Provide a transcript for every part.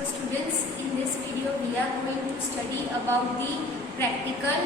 So students, in this video we are going to study about the practical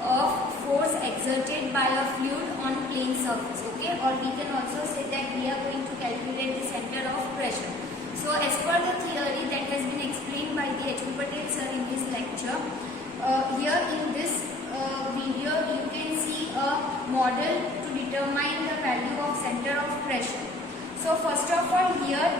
of force exerted by a fluid on plane surface, okay, or we can also say that we are going to calculate the center of pressure. So as per the theory that has been explained by the H.B. Patel sir in this lecture, here in this video you can see a model to determine the value of center of pressure. So first of all, here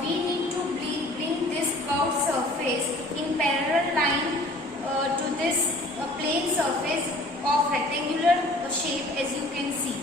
we need to bring this curved surface in parallel line to this plane surface of rectangular shape, as you can see.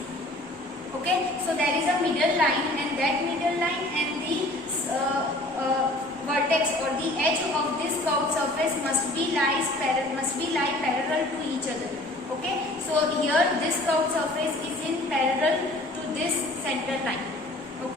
Okay, so there is a middle line, and that middle line and the vertex or the edge of this curved surface must lie parallel to each other. Okay, so here this curved surface is in parallel to this center line. Okay.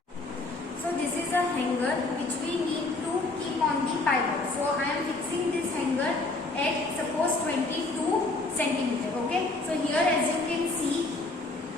So this is a hanger which we need to keep on the pivot. So I am fixing this hanger at suppose 22 centimeter. Okay, so here as you can see,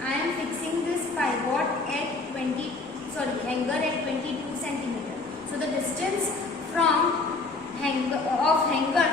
I am fixing this pivot at hanger at 22 centimeter. So the distance from hanger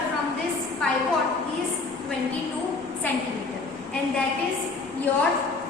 from this pivot is 22 centimeter, and that is your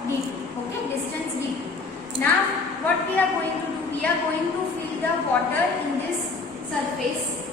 D2. Okay, distance D2. Now what we are going to do? We are going to fill the water in this surface.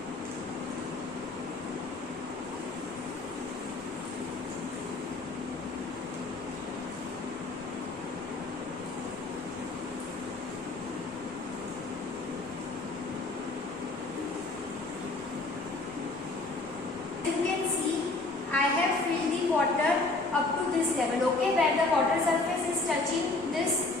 I have filled the water up to this level, okay, where the water surface is touching this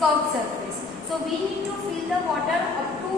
curved surface. So we need to fill the water up to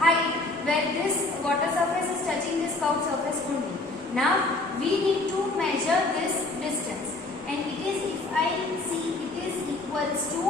height where this water surface is touching this curved surface only. Now we need to measure this distance, and it is, if I see, it is equals to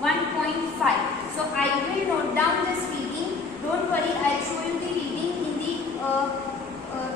1.5. So I will note down this reading. Don't worry, I will show you the reading in the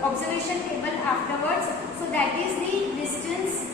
observation table afterwards. So that is the distance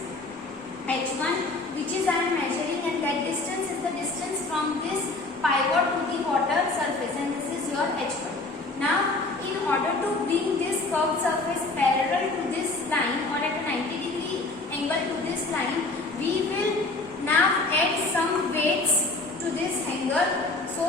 h1 which is I am measuring, and that distance is the distance from this pivot to the water surface, and this is your h1. Now in order to bring this curved surface parallel to this line or at a 90-degree angle to this line, we will now add some weights to this hanger. So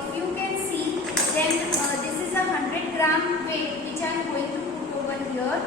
if you can see, then this is a 100-gram weight which I am going to put over here.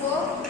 So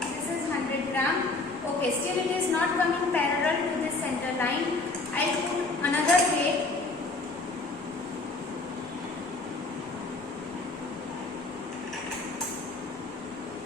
this is 100 gram. Okay, still it is not coming parallel to this center line. I will put another weight.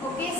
Okay,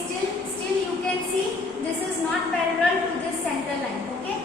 still you can see this is not parallel to this center line. Okay,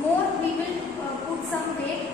more we will put some weight.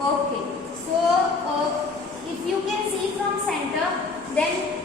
Okay, so if you can see from center, then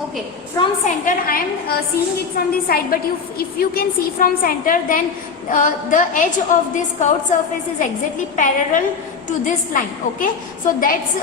okay, from center I am seeing it from the side, but if you can see from center, then the edge of this curved surface is exactly parallel to this line. Okay, so that's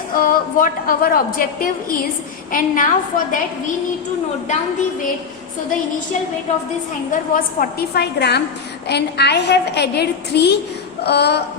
what our objective is, and now for that we need to note down the weight. So the initial weight of this hanger was 45 gram, and I have added 3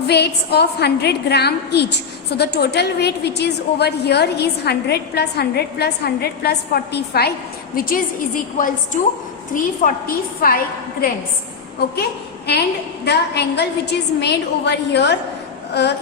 weights of 100 gram each. So the total weight which is over here is 100 plus 100 plus 100 plus 45, which is equals to 345 grams. Okay, and the angle which is made over here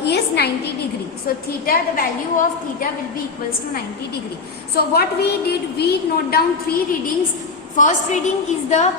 is 90 degree. So theta, the value of theta will be equals to 90 degree. So what we did, we note down 3 readings. First reading is the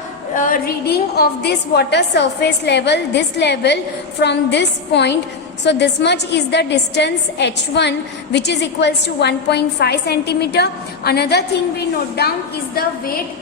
reading of this water surface level, this level from this point. So this much is the distance h1, which is equals to 1.5 centimeter. Another thing we note down is the weight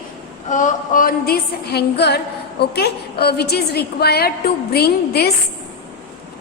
on this hanger, okay, which is required to bring this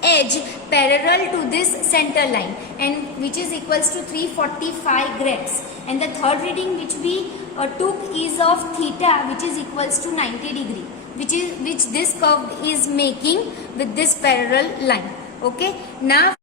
edge parallel to this center line, and which is equals to 345 grams. And the third reading which we took is of theta, which is equals to 90 degree. which this curve is making with this parallel line. Okay, now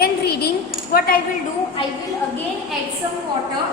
second reading, what I will do, I will again add some water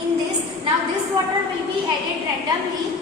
in this. Now this water will be added randomly.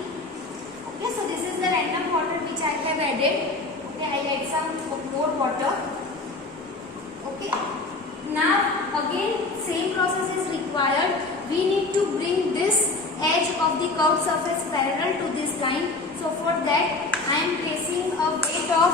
Okay, so this is the random water which I have added. Okay, I add some more water. Okay, now again same process is required. We need to bring this edge of the curved surface parallel to this line. So for that I am placing a weight of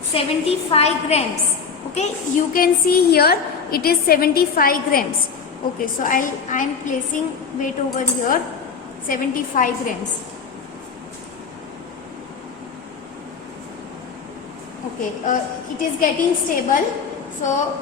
75 grams. Okay, you can see here it is 75 grams. Okay, so I am placing weight over here 75 grams. Okay, it is getting stable. So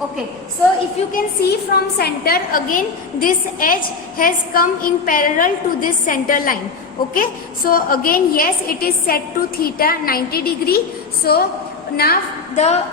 okay, so if you can see from center, again this edge has come in parallel to this center line. Okay, so again yes, it is set to theta 90 degree. So now the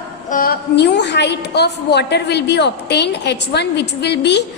new height of water will be obtained, h1, which will be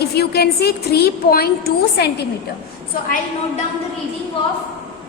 if you can see 3.2 centimeter. So I'll note down the reading of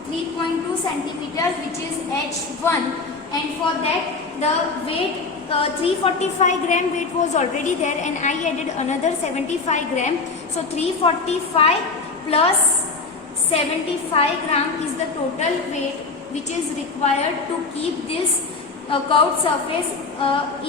3.2 centimeter, which is h1, and for that the weight 345 gram weight was already there, and I added another 75 gram. So 345 plus 75 gram is the total weight which is required to keep this curved surface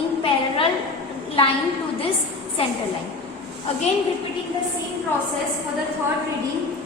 in parallel line to this center line. Again repeating the same process for the third reading.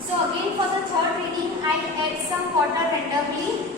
So again for the third reading I add some water randomly.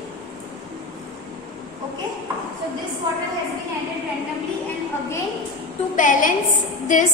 Okay, so this water has been added randomly, and again to balance this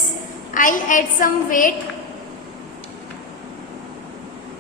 I add some weight.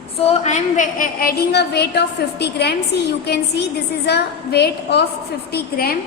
So I am adding a weight of 50 grams. See, you can see this is a weight of 50 gram.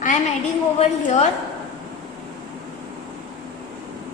I am adding over here.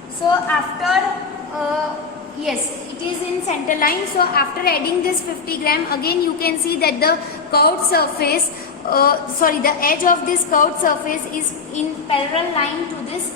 So after yes, it is in center line. So after adding this 50 gram, again you can see that the curved surface, the edge of this curved surface is in parallel line to this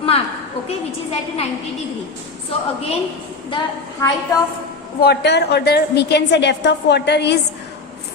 mark, okay, which is at 90 degree. So again the height of water, or we can say depth of water, is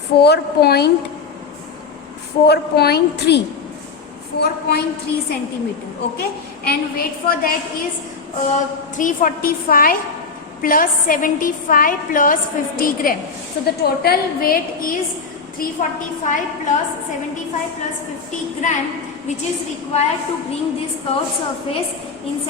4.3 centimeter. Okay, and weight for that is 345 plus 75 plus 50 gram. So the total weight is 345 plus 75 plus 50 gram, which is required to bring this curved surface in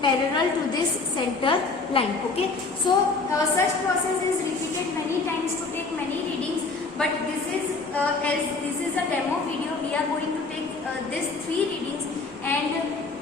parallel to this center line. Okay, so such process is repeated many times to take many readings, but this is as this is a demo video, we are going to take these 3 readings, and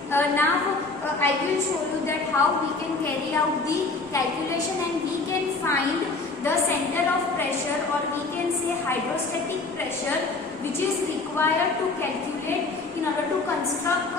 now I will show you that how we can carry out the calculation, and we can find the center of pressure, or we can say hydrostatic pressure, which is required to calculate in order to construct,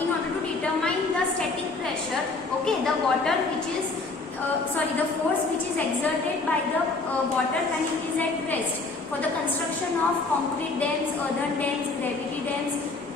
in order to determine the static pressure. Okay, the water which is the force which is exerted by the water when it is at rest for the construction of concrete dams, earthen dams, gravity dams,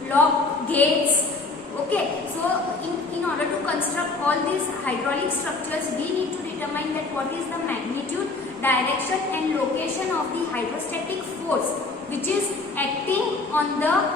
lock gates. Okay, so in order to construct all these hydraulic structures, we need to determine that what is the magnitude, direction and location of the hydrostatic force which is acting on the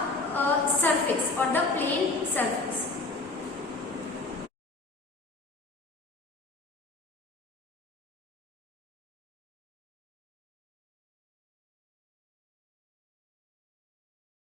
surface or the plane surface.